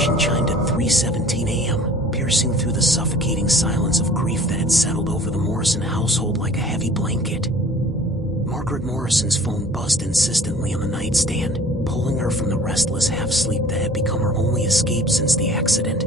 station chimed at 3:17 a.m., piercing through the suffocating silence of grief that had settled over the Morrison household like a heavy blanket. Margaret Morrison's phone buzzed insistently on the nightstand, pulling her from the restless half-sleep that had become her only escape since the accident.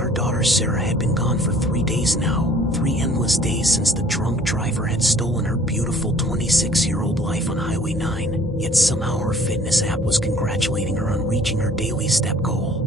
Her daughter Sarah had been gone for 3 days now, 3 endless days since the drunk driver had stolen her beautiful 26-year-old life on Highway 9, yet somehow her fitness app was congratulating her on reaching her daily step goal.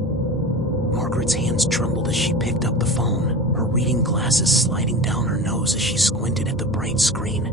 Margaret's hands trembled as she picked up the phone, her reading glasses sliding down her nose as she squinted at the bright screen.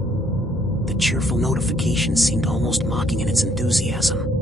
The cheerful notification seemed almost mocking in its enthusiasm.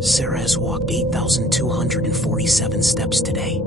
Sarah has walked 8,247 steps today.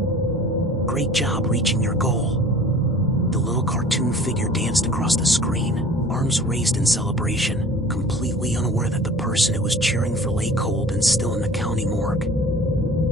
Great job reaching your goal. The little cartoon figure danced across the screen, arms raised in celebration, completely unaware that the person it was cheering for lay cold and still in the county morgue.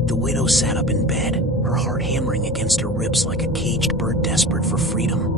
The widow sat up in bed, her heart hammering against her ribs like a caged bird desperate for freedom.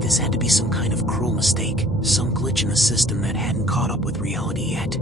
This had to be some kind of cruel mistake, some glitch in the system that hadn't caught up with reality yet.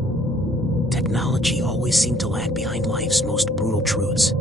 Technology always seemed to lag behind life's most brutal truths.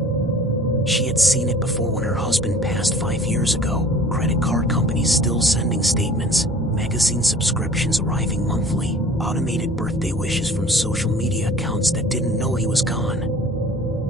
She had seen it before when her husband passed 5 years ago, credit card companies still sending statements, magazine subscriptions arriving monthly, automated birthday wishes from social media accounts that didn't know he was gone.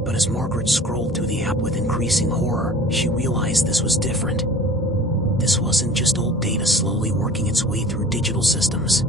But as Margaret scrolled through the app with increasing horror, she realized this was different. This wasn't just old data slowly working its way through digital systems.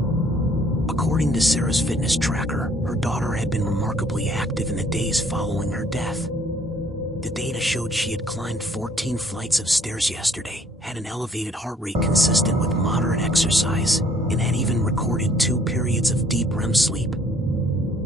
According to Sarah's fitness tracker, her daughter had been remarkably active in the days following her death. The data showed she had climbed 14 flights of stairs yesterday, had an elevated heart rate consistent with moderate exercise, and had even recorded 2 periods of deep REM sleep.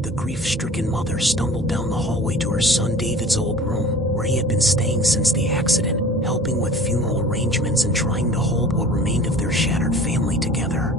The grief-stricken mother stumbled down the hallway to her son David's old room, where he had been staying since the accident, helping with funeral arrangements and trying to hold what remained of their shattered family together.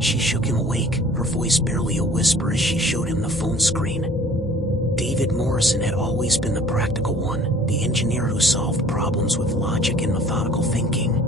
She shook him awake, her voice barely a whisper as she showed him the phone screen. David Morrison had always been the practical one, the engineer who solved problems with logic and methodical thinking.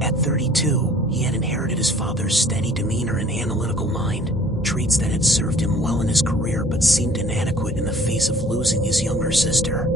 At 32, he had inherited his father's steady demeanor and analytical mind, traits that had served him well in his career but seemed inadequate in the face of losing his younger sister.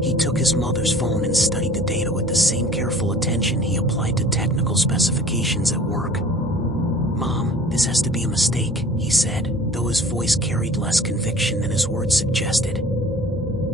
He took his mother's phone and studied the data with the same careful attention he applied to technical specifications at work. "Mom, this has to be a mistake," he said, though his voice carried less conviction than his words suggested.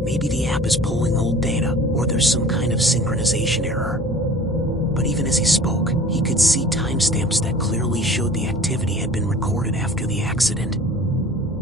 "Maybe the app is pulling old data, or there's some kind of synchronization error." But even as he spoke, he could see timestamps that clearly showed the activity had been recorded after the accident.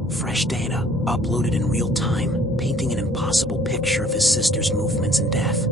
Fresh data, uploaded in real time, painting an impossible picture of his sister's movements and death.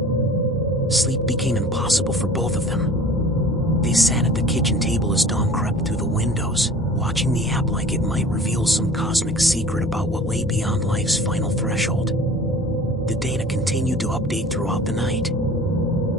Sleep became impossible for both of them. They sat at the kitchen table as dawn crept through the windows, watching the app like it might reveal some cosmic secret about what lay beyond life's final threshold. The data continued to update throughout the night.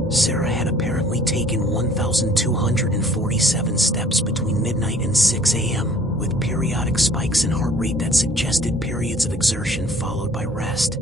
Sarah had apparently taken 1,247 steps between midnight and 6 a.m., with periodic spikes in heart rate that suggested periods of exertion followed by rest.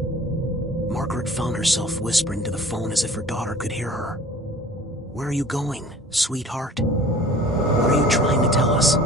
Margaret found herself whispering to the phone as if her daughter could hear her. "Where are you going, sweetheart? What are you trying to tell us?"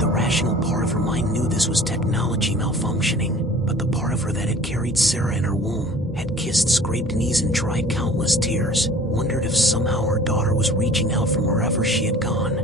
The rational part of her mind knew this was technology malfunctioning, but the part of her that had carried Sarah in her womb, had kissed scraped knees and dried countless tears, wondered if somehow her daughter was reaching out from wherever she had gone.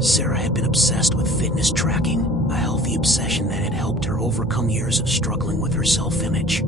Sarah had been obsessed with fitness tracking, a healthy obsession that had helped her overcome years of struggling with her self-image.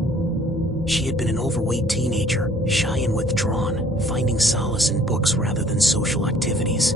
She had been an overweight teenager, shy and withdrawn, finding solace in books rather than social activities.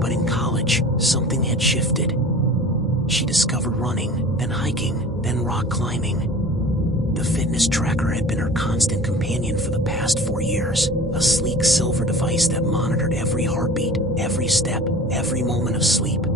But in college, something had shifted. She discovered running, then hiking, then rock climbing. The fitness tracker had been her constant companion for the past 4 years, a sleek silver device that monitored every heartbeat, every step, every moment of sleep.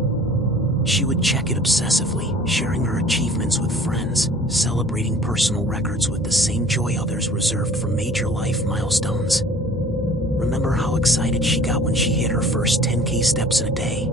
She would check it obsessively, sharing her achievements with friends, celebrating personal records with the same joy others reserved for major life milestones. Remember how excited she got when she hit her first 10K steps in a day?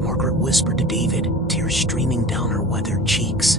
Margaret whispered to David, tears streaming down her weathered cheeks.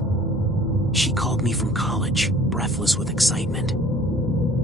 "She called me from college, breathless with excitement.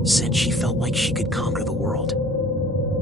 Said she felt like she could conquer the world."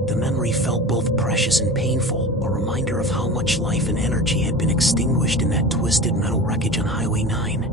The memory felt both precious and painful, a reminder of how much life and energy had been extinguished in that twisted metal wreckage on Highway 9.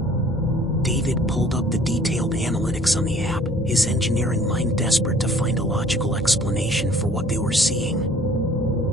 David pulled up the detailed analytics on the app, his engineering mind desperate to find a logical explanation for what they were seeing.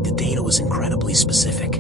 The data was incredibly specific.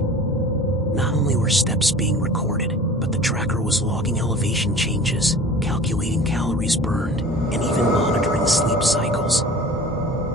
Not only were steps being recorded, but the tracker was logging elevation changes, calculating calories burned, and even monitoring sleep cycles.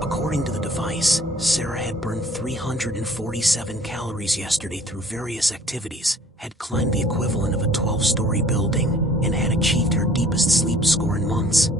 According to the device, Sarah had burned 347 calories yesterday through various activities, had climbed the equivalent of a 12-story building, and had achieved her deepest sleep score in months.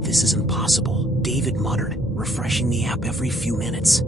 "This is impossible," David muttered, refreshing the app every few minutes.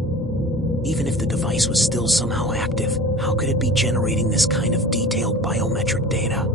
Even if the device was still somehow active, how could it be generating this kind of detailed biometric data?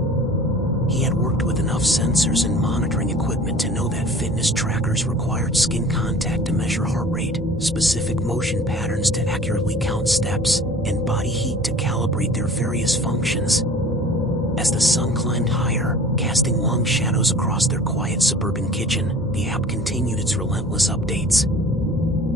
He had worked with enough sensors and monitoring equipment to know that fitness trackers required skin contact to measure heart rate, specific motion patterns to accurately count steps, and body heat to calibrate their various functions. As the sun climbed higher, casting long shadows across their quiet suburban kitchen, the app continued its relentless updates.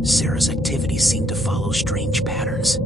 Sarah's activities seemed to follow strange patterns.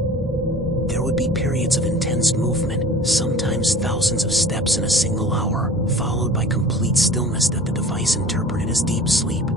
There would be periods of intense movement, sometimes thousands of steps in a single hour, followed by complete stillness that the device interpreted as deep sleep.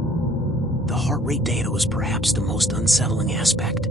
The heart rate data was perhaps the most unsettling aspect.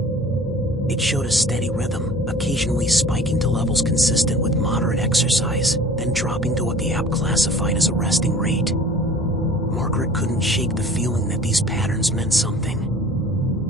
It showed a steady rhythm, occasionally spiking to levels consistent with moderate exercise, then dropping to what the app classified as a resting rate. Margaret couldn't shake the feeling that these patterns meant something.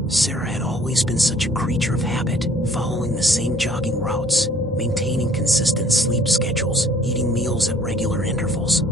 Sarah had always been such a creature of habit, following the same jogging routes, maintaining consistent sleep schedules, eating meals at regular intervals.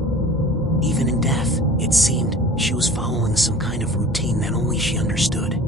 Even in death, it seemed, she was following some kind of routine that only she understood.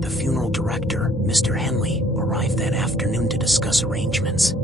The funeral director, Mr. Henley, arrived that afternoon to discuss arrangements.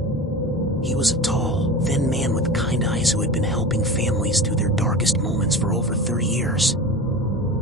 He was a tall, thin man with kind eyes who had been helping families through their darkest moments for over 30 years.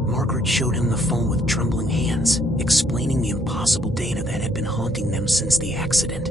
Margaret showed him the phone with trembling hands, explaining the impossible data that had been haunting them since the accident.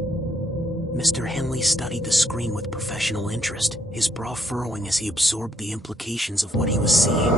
Mr. Henley studied the screen with professional interest, his brow furrowing as he absorbed the implications of what he was seeing.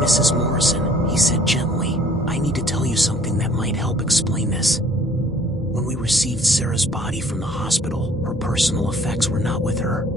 "Mrs. Morrison," he said gently, "I need to tell you something that might help explain this. When we received Sarah's body from the hospital, her personal effects were not with her.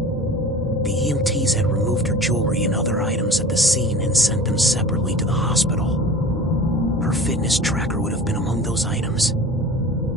The EMTs had removed her jewelry and other items at the scene and sent them separately to the hospital. Her fitness tracker would have been among those items."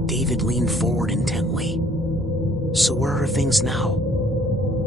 David leaned forward intently. "So where are her things now?"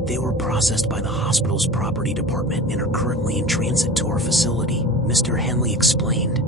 "They were processed by the hospital's property department and are currently in transit to our facility," Mr. Henley explained.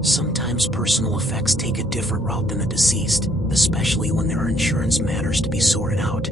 "Sometimes personal effects take a different route than the deceased, especially when there are insurance matters to be sorted out.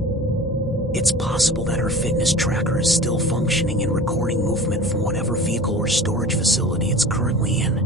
It's possible that her fitness tracker is still functioning and recording movement from whatever vehicle or storage facility it's currently in."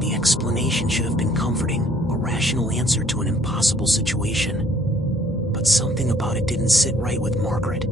The explanation should have been comforting, a rational answer to an impossible situation. But something about it didn't sit right with Margaret.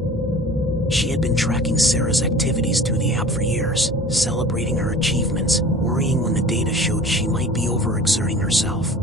She had been tracking Sarah's activities through the app for years, celebrating her achievements, worrying when the data showed she might be overexerting herself.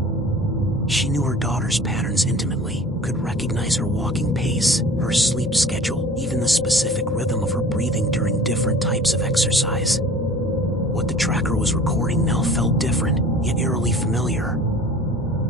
She knew her daughter's patterns intimately, could recognize her walking pace, her sleep schedule, even the specific rhythm of her breathing during different types of exercise. What the tracker was recording now felt different, yet eerily familiar.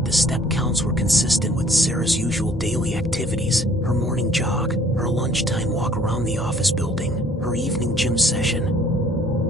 The step counts were consistent with Sarah's usual daily activities, her morning jog, her lunchtime walk around the office building, her evening gym session.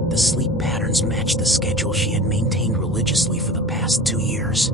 The sleep patterns matched the schedule she had maintained religiously for the past 2 years.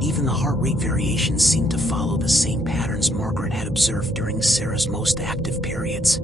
Even the heart rate variations seemed to follow the same patterns Margaret had observed during Sarah's most active periods.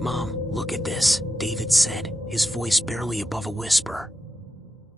"Mom, look at this," David said, his voice barely above a whisper.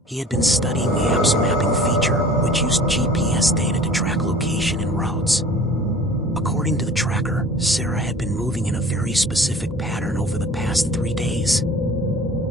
He had been studying the app's mapping feature, which used GPS data to track location and routes. According to the tracker, Sarah had been moving in a very specific pattern over the past 3 days.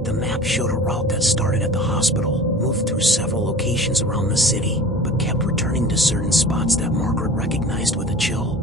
The map showed a route that started at the hospital, moved through several locations around the city, but kept returning to certain spots that Margaret recognized with a chill.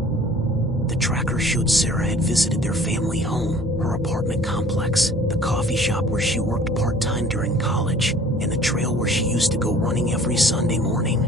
The tracker showed Sarah had visited their family home, her apartment complex, the coffee shop where she worked part-time during college, and the trail where she used to go running every Sunday morning.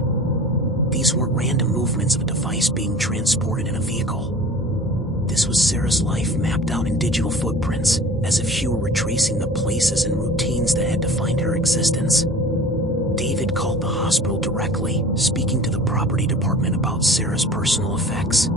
These weren't random movements of a device being transported in a vehicle. This was Sarah's life mapped out in digital footprints, as if she were retracing the places and routines that had defined her existence. David called the hospital directly, speaking to the property department about Sarah's personal effects.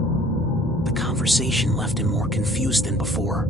The The conversation left him more confused than before.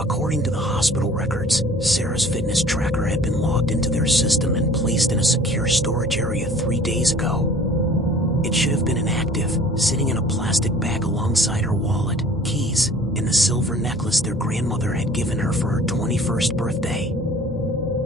According to the hospital records, Sarah's fitness tracker had been logged into their system and placed in a secure storage area 3 days ago. It should have been inactive, sitting in a plastic bag alongside her wallet, keys, and the silver necklace their grandmother had given her for her 21st birthday.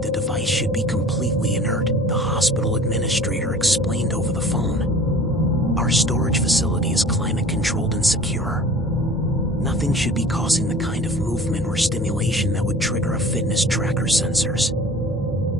The device should be completely inert, the hospital administrator explained over the phone. Our storage facility is climate controlled and secure. Nothing should be causing the kind of movement or stimulation that would trigger a fitness tracker sensors.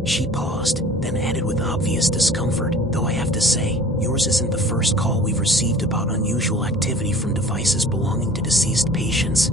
She paused, then added with obvious discomfort, though I have to say, yours isn't the first call we've received about unusual activity from devices belonging to deceased patients.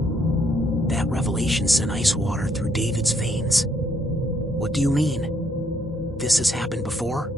That revelation sent ice water through David's veins. What do you mean? This has happened before?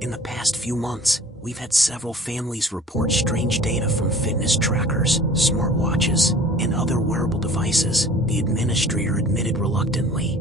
In the past few months, we've had several families report strange data from fitness trackers, smartwatches, and other wearable devices, the administrator admitted reluctantly.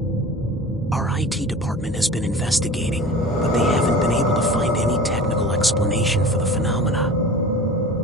Our IT department has been investigating, but they haven't been able to find any technical explanation for the phenomena.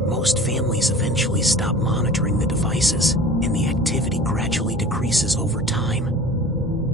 Most families eventually stop monitoring the devices, and the activity gradually decreases over time.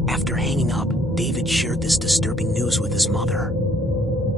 After hanging up, David shared this disturbing news with his mother.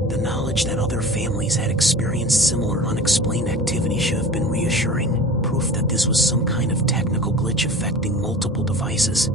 The knowledge that other families had experienced similar unexplained activity should have been reassuring, proof that this was some kind of technical glitch affecting multiple devices.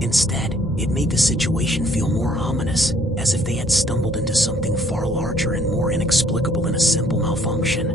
Instead, it made the situation feel more ominous, as if they had stumbled into something far larger and more inexplicable than a simple malfunction.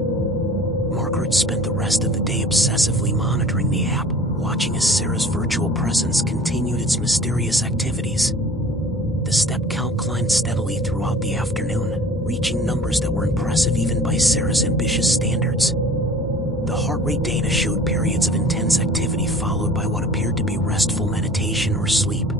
Margaret spent the rest of the day obsessively monitoring the app, watching as Sarah's virtual presence continued its mysterious activities. The step count climbed steadily throughout the afternoon, reaching numbers that were impressive even by Sarah's ambitious standards. The heart rate data showed periods of intense activity followed by what appeared to be restful meditation or sleep.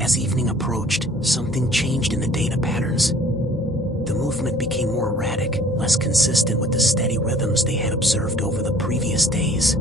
As evening approached, something changed in the data patterns. The movement became more erratic, less consistent with the steady rhythms they had observed over the previous days.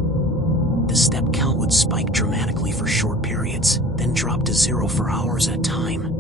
The step count would spike dramatically for short periods, then drop to 0 for hours at a time.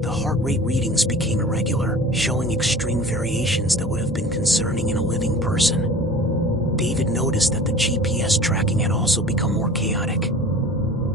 The heart rate readings became irregular, showing extreme variations that would have been concerning in a living person. David noticed that the GPS tracking had also become more chaotic.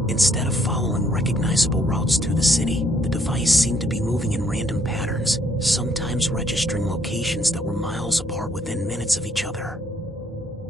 Instead of following recognizable routes through the city, the device seemed to be moving in random patterns, sometimes registering locations that were miles apart within minutes of each other.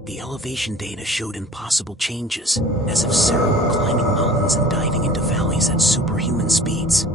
The elevation data showed impossible changes, as if Sarah were climbing mountains and diving into valleys at superhuman speeds.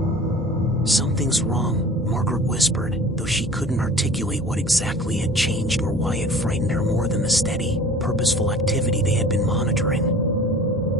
"Something's wrong," Margaret whispered, though she couldn't articulate what exactly had changed or why it frightened her more than the steady, purposeful activity they had been monitoring.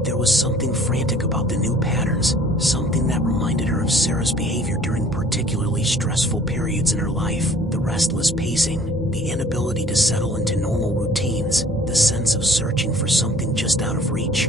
There was something frantic about the new patterns, something that reminded her of Sarah's behavior during particularly stressful periods in her life, the restless pacing, the inability to settle into normal routines, the sense of searching for something just out of reach.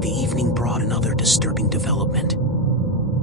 The evening brought another disturbing development.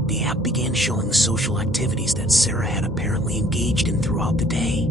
The app began showing social activities that Sarah had apparently engaged in throughout the day.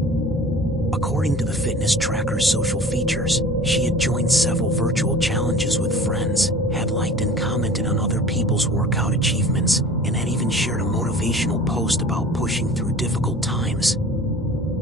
According to the fitness tracker's social features, she had joined several virtual challenges with friends, had liked and commented on other people's workout achievements, and had even shared a motivational post about pushing through difficult times.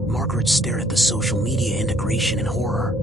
Margaret stared at the social media integration in horror.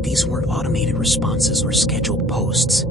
These weren't automated responses or scheduled posts.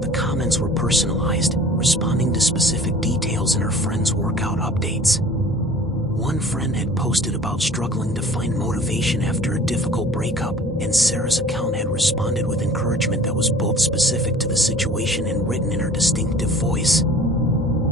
The comments were personalized, responding to specific details in her friends' workout updates. One friend had posted about struggling to find motivation after a difficult breakup, and Sarah's account had responded with encouragement that was both specific to the situation and written in her distinctive voice.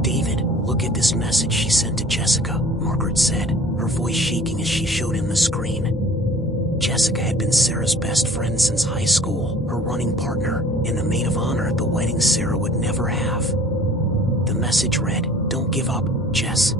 "David, look at this message she sent to Jessica," Margaret said, her voice shaking as she showed him the screen. Jessica had been Sarah's best friend since high school, her running partner, and the maid of honor at the wedding Sarah would never have. The message read, "Don't give up, Jess.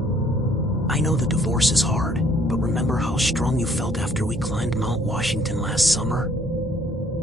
I know the divorce is hard, but remember how strong you felt after we climbed Mount Washington last summer?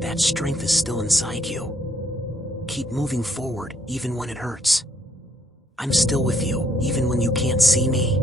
That strength is still inside you. Keep moving forward, even when it hurts. I'm still with you, even when you can't see me."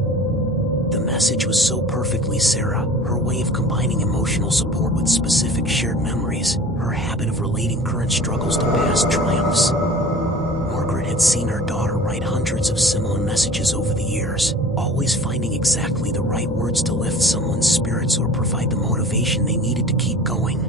The message was so perfectly Sarah, her way of combining emotional support with specific shared memories, her habit of relating current struggles to past triumphs. Margaret had seen her daughter write hundreds of similar messages over the years, always finding exactly the right words to lift someone's spirits or provide the motivation they needed to keep going.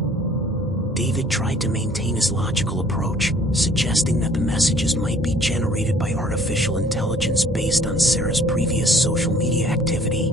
David tried to maintain his logical approach, suggesting that the messages might be generated by artificial intelligence based on Sarah's previous social media activity.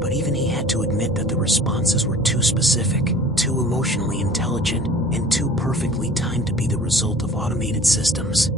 But even he had to admit that the responses were too specific, too emotionally intelligent, and too perfectly timed to be the result of automated systems.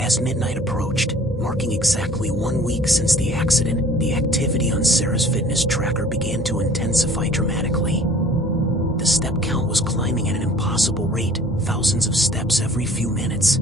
As midnight approached, marking exactly 1 week since the accident, the activity on Sarah's fitness tracker began to intensify dramatically. The step count was climbing at an impossible rate, thousands of steps every few minutes.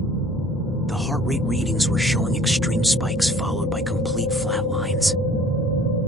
The heart rate readings were showing extreme spikes followed by complete flatlines.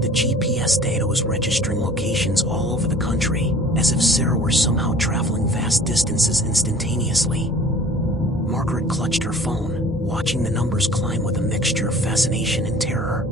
The GPS data was registering locations all over the country, as if Sarah were somehow traveling vast distances instantaneously. Margaret clutched her phone, watching the numbers climb with a mixture of fascination and terror.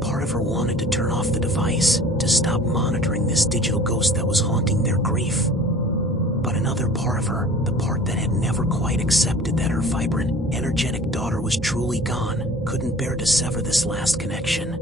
Part of her wanted to turn off the device, to stop monitoring this digital ghost that was haunting their grief. But another part of her, the part that had never quite accepted that her vibrant, energetic daughter was truly gone, couldn't bear to sever this last connection.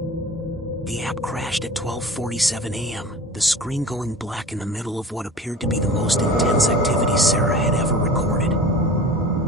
The app crashed at 12:47 a.m., the screen going black in the middle of what appeared to be the most intense activity Sarah had ever recorded.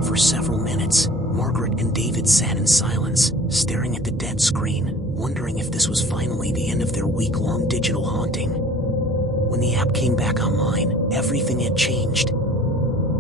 For several minutes, Margaret and David sat in silence, staring at the dead screen, wondering if this was finally the end of their week-long digital haunting. When the app came back online, everything had changed.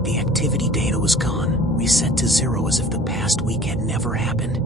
The activity data was gone, reset to zero as if the past week had never happened.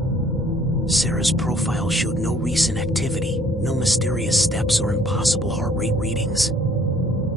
Sarah's profile showed no recent activity, no mysterious steps or impossible heart rate readings.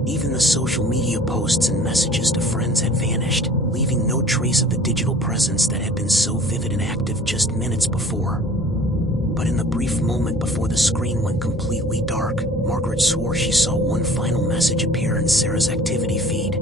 Even the social media posts and messages to friends had vanished, leaving no trace of the digital presence that had been so vivid and active just minutes before. But in the brief moment before the screen went completely dark, Margaret swore she saw one final message appear in Sarah's activity feed.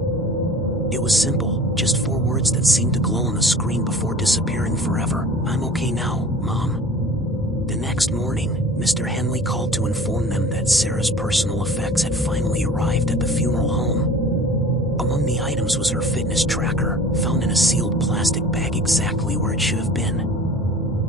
It was simple, just 4 words that seemed to glow on the screen before disappearing forever. "I'm okay now, Mom." The next morning, Mr. Henley called to inform them that Sarah's personal effects had finally arrived at the funeral home. Among the items was her fitness tracker, found in a sealed plastic bag exactly where it should have been.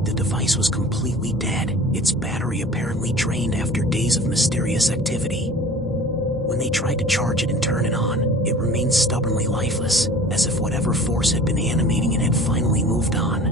The device was completely dead, its battery apparently drained after days of mysterious activity. When they tried to charge it and turn it on, it remained stubbornly lifeless, as if whatever force had been animating it had finally moved on.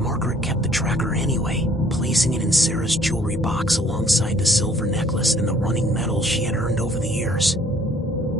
Margaret kept the tracker anyway, placing it in Sarah's jewelry box alongside the silver necklace and the running medals she had earned over the years.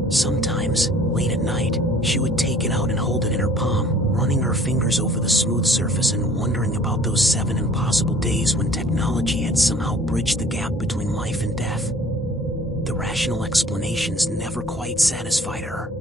Sometimes, late at night, she would take it out and hold it in her palm, running her fingers over the smooth surface and wondering about those 7 impossible days when technology had somehow bridged the gap between life and death. The rational explanations never quite satisfied her.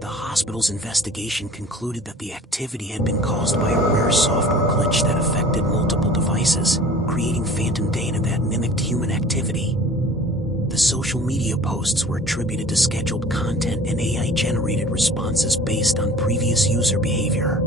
The hospital's investigation concluded that the activity had been caused by a rare software glitch that affected multiple devices, creating phantom data that mimicked human activity. The social media posts were attributed to scheduled content and AI-generated responses based on previous user behavior.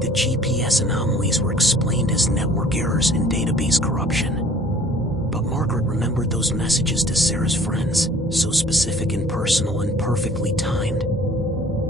The GPS anomalies were explained as network errors and database corruption. But Margaret remembered those messages to Sarah's friends, so specific and personal and perfectly timed.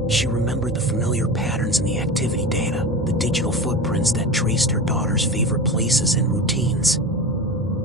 She remembered the familiar patterns in the activity data, the digital footprints that traced her daughter's favorite places and routines.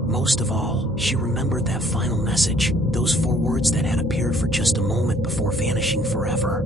Most of all, she remembered that final message, those 4 words that had appeared for just a moment before vanishing forever.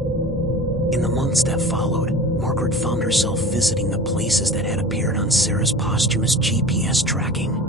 In the months that followed, Margaret found herself visiting the places that had appeared on Sarah's posthumous GPS tracking.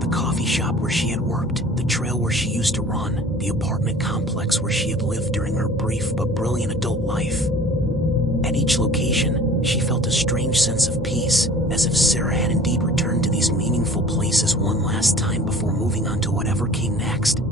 The coffee shop where she had worked, the trail where she used to run, the apartment complex where she had lived during her brief but brilliant adult life. At each location, she felt a strange sense of peace, as if Sarah had indeed returned to these meaningful places one last time before moving on to whatever came next.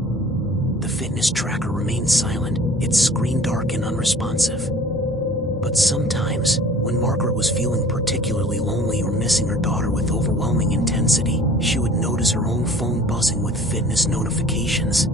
The fitness tracker remained silent, its screen dark and unresponsive. But sometimes, when Margaret was feeling particularly lonely or missing her daughter with overwhelming intensity, she would notice her own phone buzzing with fitness notifications.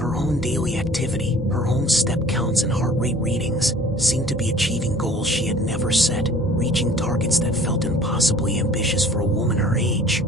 Her own daily activity, her own step counts and heart rate readings, seemed to be achieving goals she had never set, reaching targets that felt impossibly ambitious for a woman her age.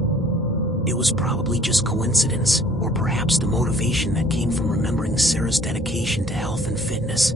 It was probably just coincidence, or perhaps the motivation that came from remembering Sarah's dedication to health and fitness.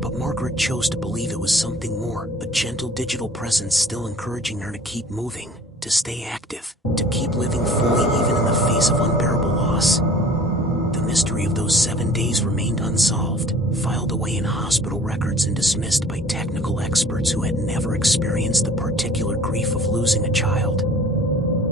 But Margaret chose to believe it was something more, a gentle digital presence still encouraging her to keep moving, to stay active, to keep living fully even in the face of unbearable loss. The mystery of those 7 days remained unsolved, filed away in hospital records and dismissed by technical experts who had never experienced the particular grief of losing a child.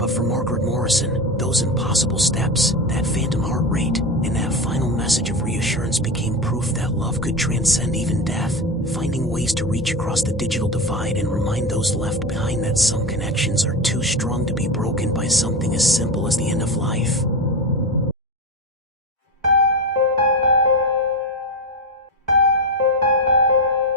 But for Margaret Morrison, those impossible steps, that phantom heart rate, and that final message of reassurance became proof that love could transcend even death, finding ways to reach across the digital divide and remind those left behind that some connections are too strong to be broken by something as simple as the end of life.